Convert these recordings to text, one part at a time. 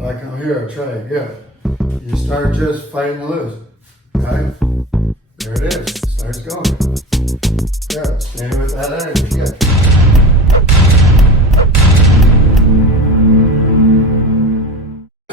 If I come here, try, good. You start just fighting to lose, okay? There it is, it starts going. Good, stay with that energy, good.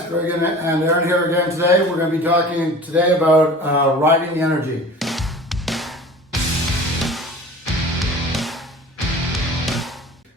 Greg and Aaron here again today. We're going to be talking today about riding the energy.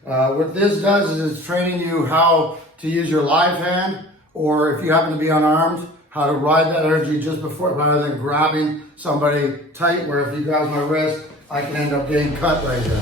What this does is it's training you how to use your live hand, or if you happen to be unarmed, how to ride that energy just before, rather than grabbing somebody tight, where if you grab my wrist, I can end up getting cut right here.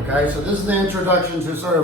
Okay, so this is the introduction to sort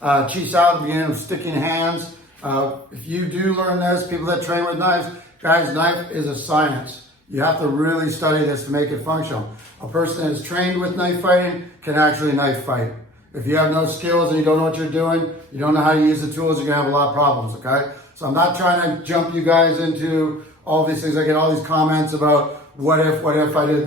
of Chi Sao, the beginning of sticking hands. If you do learn this, people that train with knives, guys, knife is a science. You have to really study this to make it functional. A person that is trained with knife fighting can actually knife fight. If you have no skills and you don't know what you're doing, you don't know how to use the tools, you're gonna have a lot of problems, okay? So I'm not trying to jump you guys into all these things. I get all these comments about what if I did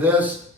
this?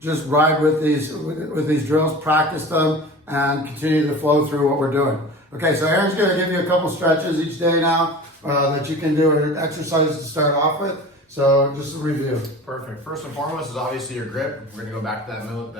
Just ride with these drills, practice them, and continue to flow through what we're doing. Okay, so Aaron's gonna give you a couple stretches each day now that you can do, exercises to start off with. So just a review. Perfect. First and foremost is obviously your grip. We're gonna go back to that middle,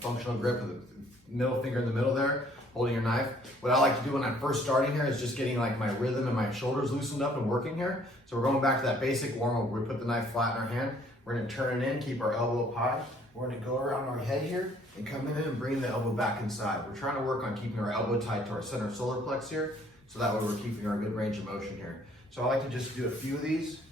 functional grip with the middle finger in the middle there, holding your knife. What I like to do when I'm first starting here is just getting like my rhythm and my shoulders loosened up and working here. So we're going back to that basic warm up where we put the knife flat in our hand. We're gonna turn it in, keep our elbow up high. We're gonna go around our head here and come in and bring the elbow back inside. We're trying to work on keeping our elbow tight to our center solar plex here, so that way we're keeping our good range of motion here. So I like to just do a few of these,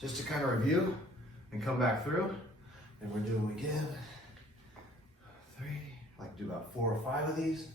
just to kind of review and come back through. And we'll do them again. 3, I like to do about 4 or 5 of these,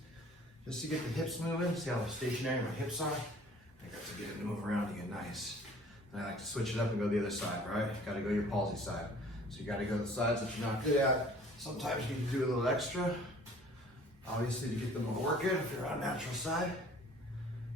just to get the hips moving. See how stationary my hips are? I got to get them to move around to get nice. And I like to switch it up and go the other side, right? Gotta go your palsy side. So you gotta go to the sides that you're not good at. Sometimes you need to do a little extra, obviously, to get them to work good if you're on natural side.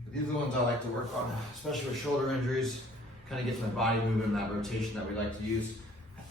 But these are the ones I like to work on, especially with shoulder injuries, kind of getting the body moving, that rotation that we like to use.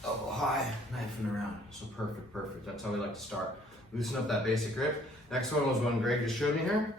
Elbow high, knifing around. So perfect. That's how we like to start. Loosen up that basic grip. Next one was one Greg just showed me here,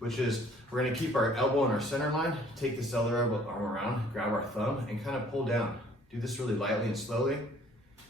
which is we're gonna keep our elbow in our center line, take this other arm around, grab our thumb, and kind of pull down. Do this really lightly and slowly.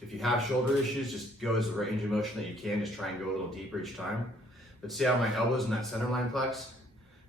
If you have shoulder issues, just go as the range of motion that you can. Just try and go a little deeper each time. But see how my elbow's in that center line plex?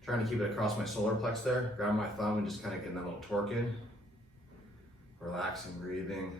Trying to keep it across my solar plex there. Grab my thumb and just kind of getting that little torque in. Relaxing, breathing.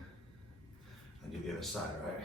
And do the other side, right?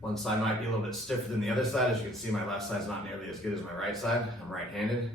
One side might be a little bit stiffer than the other side. As you can see, my left side's not nearly as good as my right side. I'm right-handed.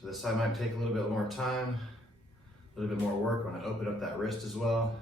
So this side might take a little bit more time, a little bit more work. When I open up that wrist as well.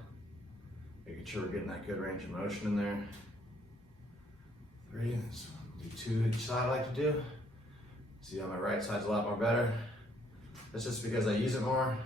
Making sure we're getting that good range of motion in there. 3, do 2 each side I like to do. See how my right side's a lot more better. That's just because I use it more.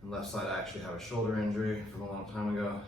And left side I actually have a shoulder injury from a long time ago.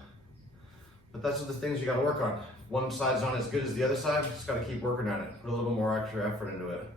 But that's the things you gotta work on. One side's not as good as the other side, just gotta keep working on it. Put a little bit more extra effort into it.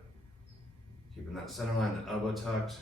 Keeping that center line, that elbow tucked.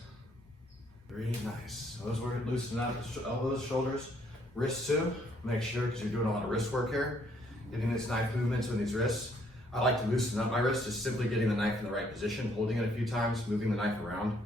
3, nice. Those were loosening up, elbows, shoulders. Wrists too, make sure, because you're doing a lot of wrist work here. Getting these knife movements with these wrists. I like to loosen up my wrist, just simply getting the knife in the right position, holding it a few times, moving the knife around.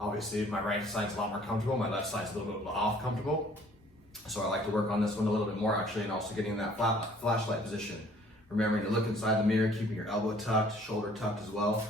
Obviously, my right side's a lot more comfortable, my left side's a little bit off comfortable. So I like to work on this one a little bit more actually, and also getting in that flashlight position. Remembering to look inside the mirror, keeping your elbow tucked, shoulder tucked as well.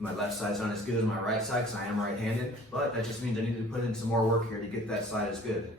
My left side's not as good as my right side, because I am right-handed, but that just means I need to put in some more work here to get that side as good.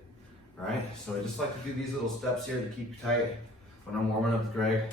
Right, so I just like to do these little steps here to keep tight when I'm warming up with Greg.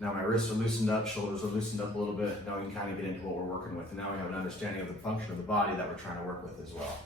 Now my wrists are loosened up, shoulders are loosened up a little bit. Now we can kind of get into what we're working with. And now we have an understanding of the function of the body that we're trying to work with as well.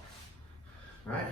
Right?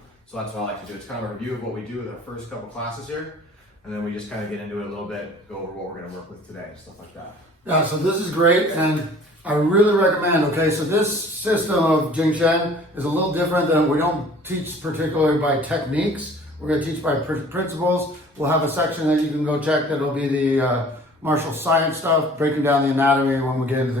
So that's what I like to do. It's kind of a review of what we do with our first couple classes here. And then we just kind of get into it a little bit, go over what we're going to work with today, and stuff like that. Yeah, so this is great, and I really recommend, okay, so this system of Jing Shen is a little different than, we don't teach particularly by techniques. We're going to teach by principles. We'll have a section that you can go check that'll be the martial science stuff, breaking down the anatomy when we get into the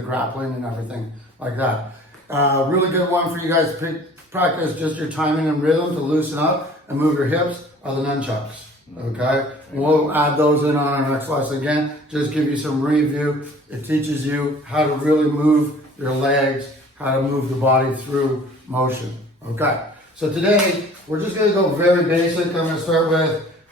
grappling and everything like that. Really good one for you guys to practice just your timing and rhythm to loosen up and move your hips are the nunchucks, okay? And we'll add those in on our next lesson again. Just give you some review. It teaches you how to really move your legs, how to move the body through motion. Okay, so today we're just gonna go very basic. I'm gonna start with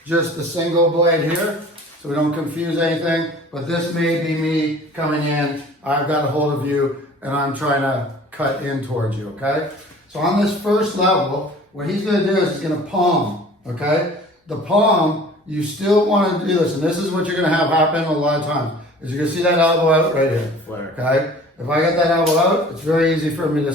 just the single blade here, so we don't confuse anything, but this may be me coming in, I've got a hold of you, and I'm trying to cut in towards you, okay? So on this first level, what he's gonna do is he's gonna palm, okay? The palm, you still wanna do this, and this is what you're gonna have happen a lot of times, is you're gonna see that elbow out right here, okay? If I get that elbow out, it's very easy for me to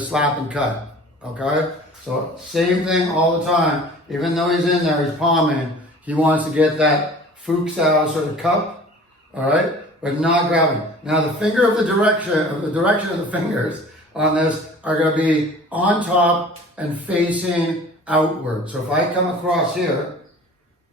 slap and cut, okay? So same thing all the time, even though he's in there, he's palming, he wants to get that futsal sort of cup, all right, but not grabbing. Now the finger of the direction of the fingers on this are going to be on top and facing outward. So if I come across here,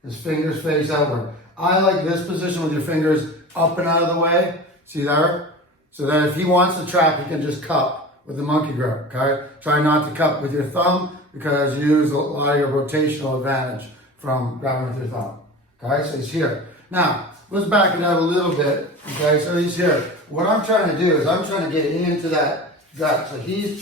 his fingers face outward. I like this position with your fingers up and out of the way. See there? So that if he wants to trap, he can just cup with the monkey grip. Okay. Try not to cup with your thumb because you use a lot of your rotational advantage from grabbing with your thumb. Okay, so he's here. Now, let's back it out a little bit. Okay, so he's here. What I'm trying to do is I'm trying to get into that gut. So he's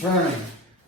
turning.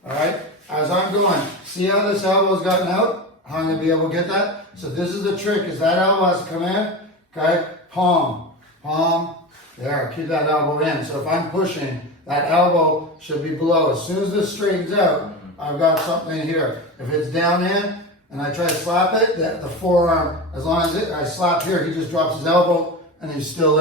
All right, as I'm going, see how this elbow's gotten out? How I'm going to be able to get that? So this is the trick, is that elbow has to come in. Okay, palm, palm. There, keep that elbow in. So if I'm pushing, that elbow should be below. As soon as this straightens out, I've got something here. If it's down in, and I try to slap it, the forearm, as long as I slap here, he just drops his elbow and he's still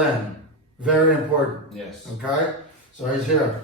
in. Very important. Yes. Okay? So he's here.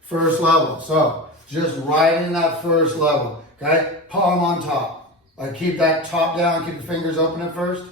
First level. So just right in that first level. Okay? Palm on top. Like keep that top down, keep the fingers open at first.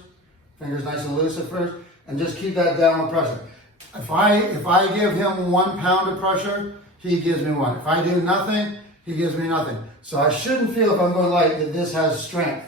Fingers nice and loose at first. And just keep that downward pressure. If I give him 1 pound of pressure, he gives me 1. If I do nothing, he gives me nothing. So I shouldn't feel, if I'm going light, that this has strength.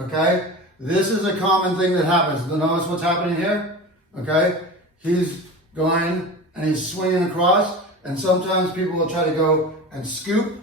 Okay? This is a common thing that happens. Notice what's happening here? Okay? He's going and he's swinging across, and sometimes people will try to go and scoop,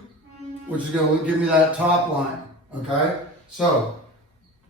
which is going to give me that top line. Okay? So,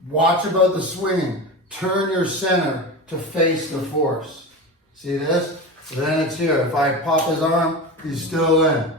watch about the swinging. Turn your center to face the force. See this? So then it's here. If I pop his arm, he's still in.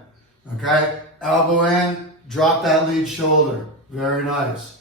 Okay? Elbow in, drop that lead shoulder. Very nice.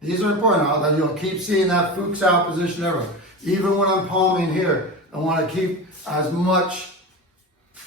These are important. You'll keep seeing that futsal position ever. Even when I'm palming here, I want to keep as much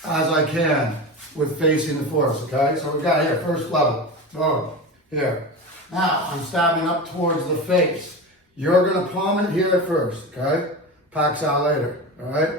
as I can with facing the force. Okay? So we've got here, first level. Boom. Here. Now, I'm stabbing up towards the face. You're going to palm it here first. Okay? Paxal later. All right?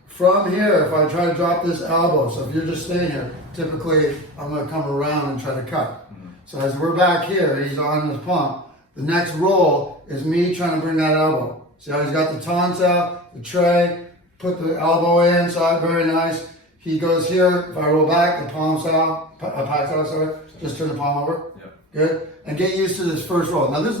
From here, if I try to drop this elbow, so if you're just staying here, typically I'm going to come around and try to cut. So as we're back here, he's on his palm. The next roll is me trying to bring that elbow. See how he's got the tonsil, the tray, put the elbow in, so very nice. He goes here, if I roll back, the palm style, sorry, just turn the palm over. Yep. Good. And get used to this first roll. Now this is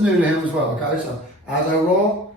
new to him as well, okay? So as I roll,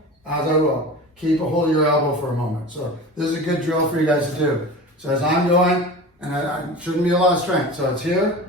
keep a hold of your elbow for a moment. So this is a good drill for you guys to do. So as I'm going, and I shouldn't be a lot of strength. So it's here,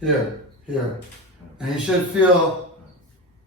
here, here. And you should feel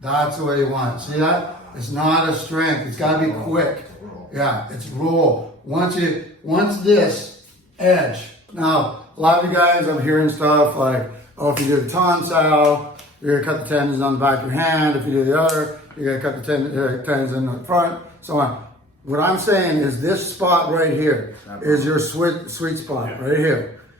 that's the way you want it. See that? It's not a strength. It's got to be quick. Yeah, it's roll. Once this edge. Now, a lot of you guys, I'm hearing stuff like, oh, if you do the tonsil, you're going to cut the tendons on the back of your hand. If you do the other, you're going to cut the tendons in the front, so on. What I'm saying is this spot right here is your sweet spot, right here.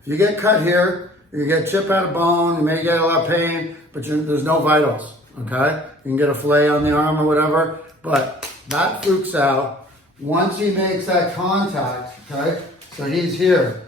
If you get cut here, you get chip out of bone, you may get a lot of pain, but there's no vitals, okay? You can get a fillet on the arm or whatever, but that futsal, once he makes that contact, okay, so he's here,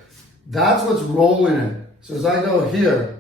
that's what's rolling it. So as I go here,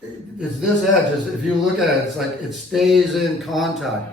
it's this edge, if you look at it, it's like it stays in contact.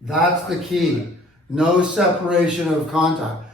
That's the key. No separation of contact.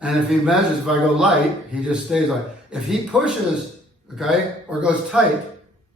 And if he measures, if I go light, he just stays light. If he pushes, okay, or goes tight,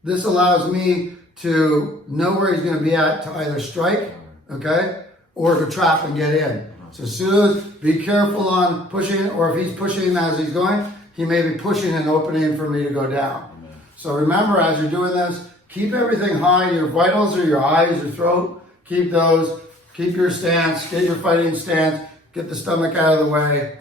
this allows me to know where he's going to be at to either strike, okay, or to trap and get in. So as soon as, be careful on pushing, or if he's pushing as he's going, he may be pushing an opening for me to go down. So remember, as you're doing this, keep everything high, your vitals or your eyes, your throat, keep those Keep your stance, get your fighting stance, get the stomach out of the way,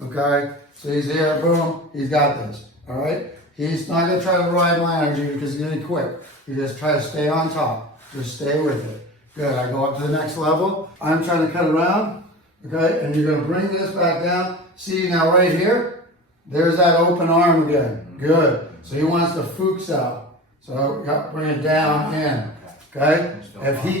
okay? So he's here, boom, he's got this, all right? He's not gonna try to ride my energy because he's gonna quit. You just try to stay on top, just stay with it. Good, I go up to the next level. I'm trying to cut around, okay? And you're gonna bring this back down. See now right here, there's that open arm again, good. So he wants the Fuchs out. So bring it down in, okay? If he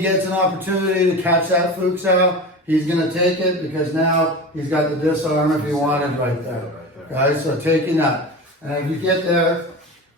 gets an opportunity to catch that Fuchs out, he's gonna take it because now he's got the disarm if he wanted right there. Okay, so taking that. And if you get there,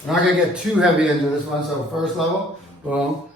we're not gonna get too heavy into this one. So first level, boom.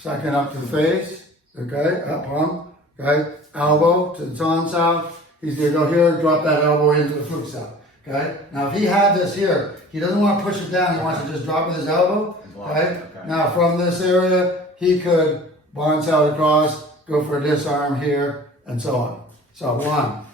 Second up to the face, okay, up pump, okay. Elbow to the tons out. He's gonna go here, drop that elbow into the Fuchs out, okay. Now if he had this here, he doesn't want to push it down, he wants to just drop with his elbow, okay. Now from this area, he could bounce out across, go for a disarm here, and so on. So one,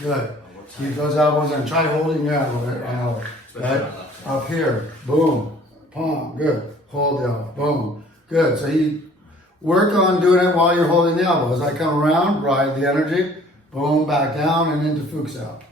good. Keep those elbows and try holding your elbow. Okay? Up here, boom, palm, good. Hold the elbow, boom, good. So you work on doing it while you're holding the elbow. As I come around, ride the energy, boom, back down and into Fuchs out.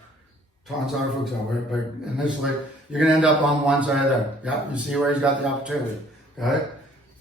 Tons out, Fuchs out. But initially, you're gonna end up on one side there. Yeah, you see where he's got the opportunity. Okay?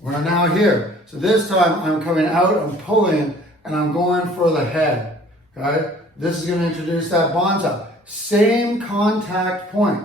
We're now here. So this time I'm coming out, I'm pulling, and I'm going for the head. Okay? This is going to introduce that bonza. Same contact point.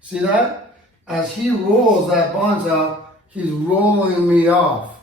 See that? As he rolls that bonza, he's rolling me off.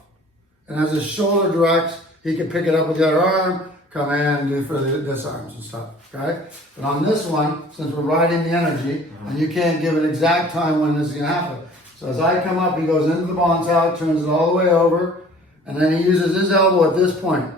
And as his shoulder directs, he can pick it up with the other arm, come in and do for the disarms and stuff. Okay? But on this one, since we're riding the energy, and you can't give an exact time when this is going to happen. So as I come up, he goes into the bonza, turns it all the way over, and then he uses his elbow at this point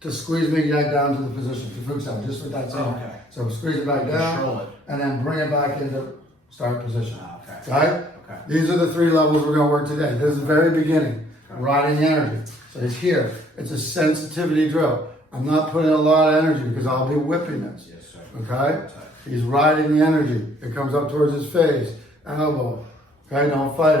to squeeze me back down to the position, to Fuchs out, just with that same. Okay. So squeeze it back down, and then bring it back into start position. Okay. Right? Okay. These are the 3 levels we're going to work today. This is the very beginning, riding the energy. So he's here. It's a sensitivity drill. I'm not putting a lot of energy because I'll be whipping this. Yes, sir. Okay? He's riding the energy. It comes up towards his face, elbow. Okay? Don't fight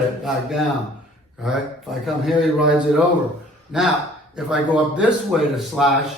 it. Back down. Okay? If I come here, he rides it over. Now, if I go up this way to slash,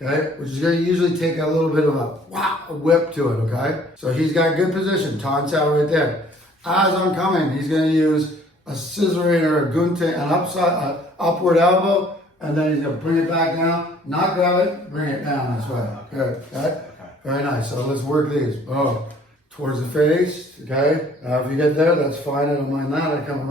okay, which is going to usually take a little bit of a whip to it, okay? So he's got good position, taunts out right there. As I'm coming, he's going to use a scissoring or a gunting, an upward elbow, and then he's going to bring it back down, not grab it, bring it down this way. Good, okay? Very nice. So let's work these. Oh, towards the face, okay? If you get there, that's fine. I don't mind that. I come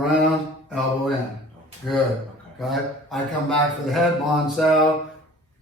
around, elbow in. Good. Okay, I come back for the head, bounce out.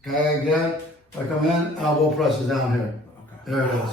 Okay, again. I come in, elbow presses down here. Okay. There it is.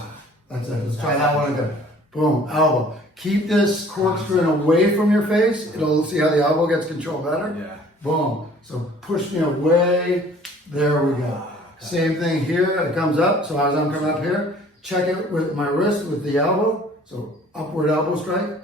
That's it. Let's try that one again. Boom, elbow. Keep this corkscrew away from your face. It'll see how the elbow gets control better. Yeah. Boom. So push me away. There we go. Okay. Same thing here. It comes up. So as I'm coming up here, check it with my wrist with the elbow. So upward elbow strike.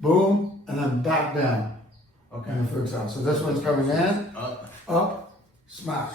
Boom, and then back down. Okay. And Fuchs out. So this one's coming in, up, smack.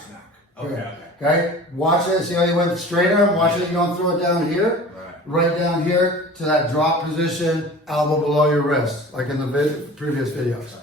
Okay. Watch it. See how you went straight arm? Watch it. You're going to throw it down here. Right down here to that drop position, elbow below your wrist, like in the previous videos.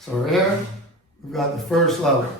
So here, we've got the first level.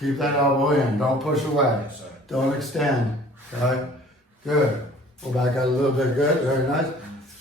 Keep that elbow in. Don't push away. Don't extend. Okay. Good. Pull back out a little bit. Good. Very nice.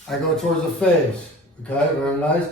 I go towards the face. Okay. Very nice.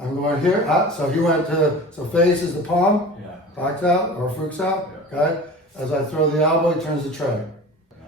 I'm going here, so he went to, so face is the palm, backs out, or Fuchs out, okay? As I throw the elbow, he turns the tray.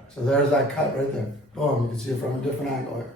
So there's that cut right there. Boom, you can see it from a different angle here.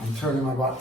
I'm turning my body,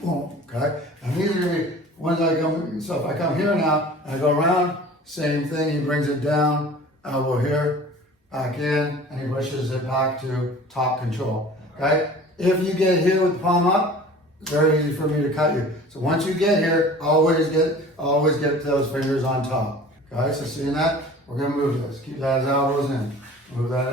boom, okay? And these are gonna be, once I come, so if I come here now, I go around, same thing, he brings it down, elbow here, back in, and he pushes it back to top control, okay? If you get here with the palm up, it's very easy for me to cut you. So once you get here, always get those fingers on top. Okay, so seeing that, we're gonna move this. Keep that elbows in. Move that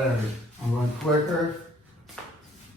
energy. I'm going quicker.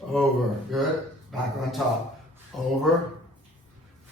Over. Good. Back on top. Over.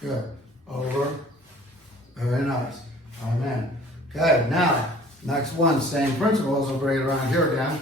Good. Over. Very nice. Amen. Okay, now, next one, same principles. We'll bring it around here again.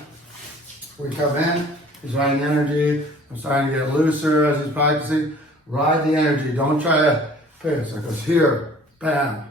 We come in. He's riding energy. I'm starting to get looser as he's practicing. Ride the energy. Don't try to pace. It goes here, bam,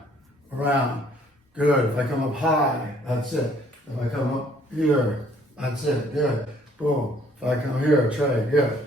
around. Good. If I come up high, that's it. If I come up here, that's it, good. Boom. If I come here, Trey, good.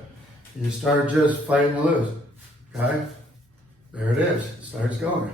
You start just fighting loose, okay? There it is, it starts going.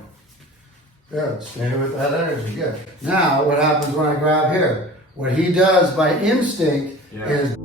Good, stay with that energy, good. Now, what happens when I grab here? What he does by instinct is